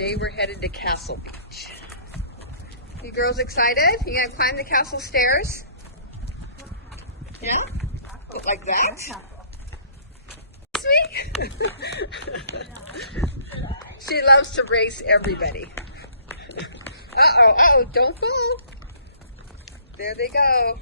Today we're headed to Castle Beach. You girls excited? You gonna climb the castle stairs? Yeah? Like that? Sweet? She loves to race everybody. Uh-oh, don't fall. There they go.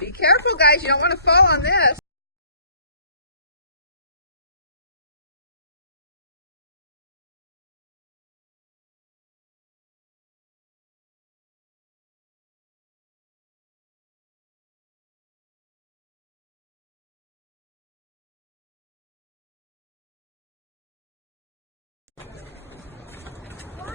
Be careful, guys. You don't want to fall on this.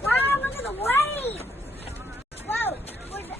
Wow, look at the wave! Whoa,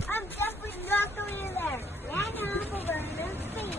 I'm definitely not going in there. Yeah, no, we're going to speed.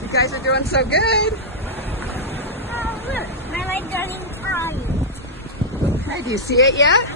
You guys are doing so good. Oh, look, my legs are even tired. Hey, do you see it yet?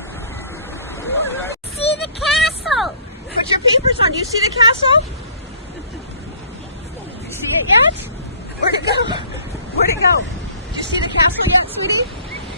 See the castle! Put your peepers on. Do you see the castle? Do you see it yet? Where'd it go? Where'd it go? Did you see the castle yet, sweetie?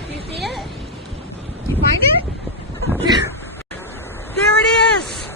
Do you see it? You find it? There it is.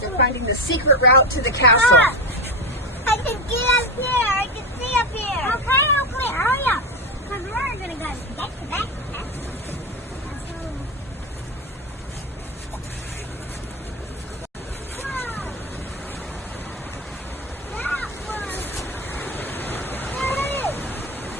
They're finding the secret route to the castle. Look, I can get up here. I can see up here. Okay, hurry up. Because we're going to go back to back.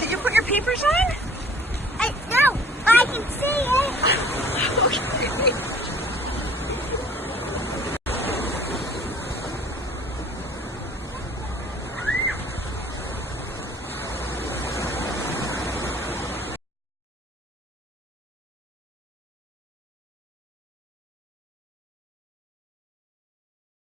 Did you put your peepers on? No, I can see it. Okay.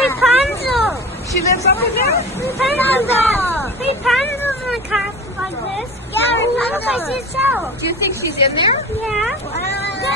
Rapunzel! She lives up in there? Rapunzel's in a castle like this. Yeah, Rapunzel. I see a show. Do you think she's in there? Yeah. I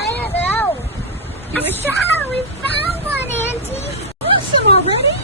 don't know. A show! We found one, Auntie. Awesome already?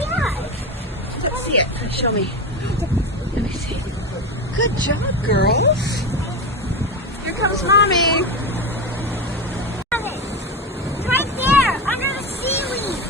Yeah. Let's see it. Show me. Let me see. Good job, girls. Here comes Mommy. Right there, under the seaweed.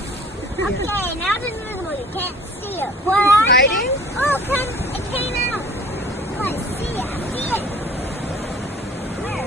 Okay, now it's invisible. You can't see it. What? Hiding? Oh, it came out. Oh, I see it. Where?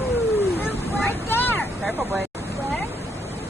Look, right there. Careful, boy. Where?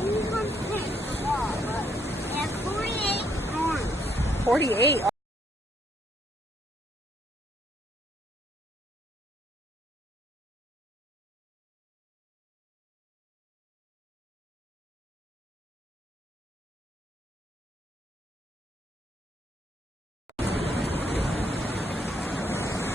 These ones can't fall, but they have 48 arms. 48.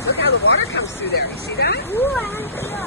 Look how the water comes through there. You see that? Ooh, I don't see it.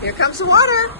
Here comes the water.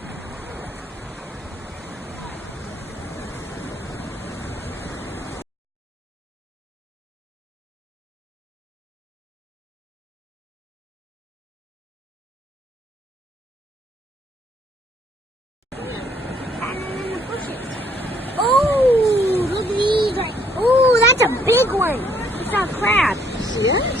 going. It's a crab. She is?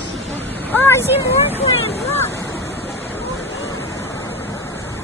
Oh, I see more clams. Look.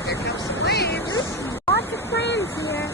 Here comes some waves. Lots of clams here.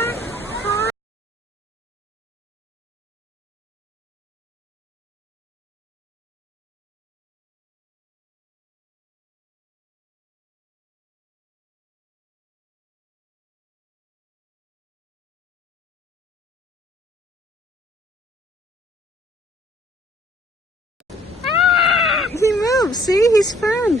He moves. See, he's fun.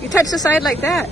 You touch the side like that.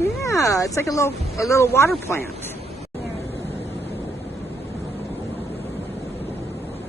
Yeah, it's like a little water plant.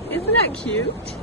Isn't that cute?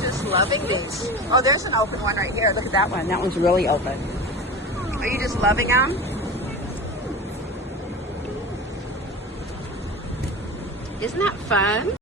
Just loving these. Oh, there's an open one right here. Look at that one. That one's really open. Are you just loving them? Isn't that fun?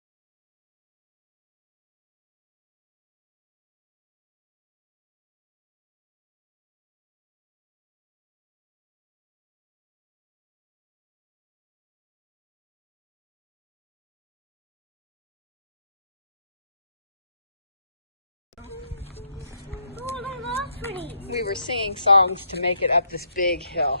We were singing songs to make it up this big hill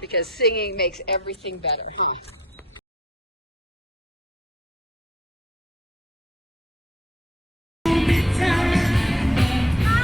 because singing makes everything better, huh?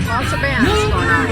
Lots of bands going on.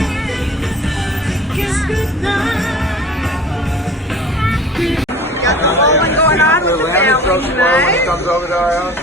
Got the whole one going on with the family tonight. Comes over to our house.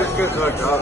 It's good to look up.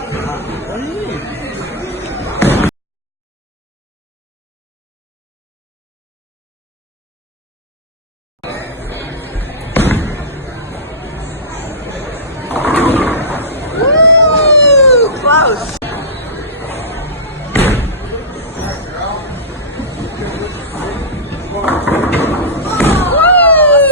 Close.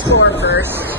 store first.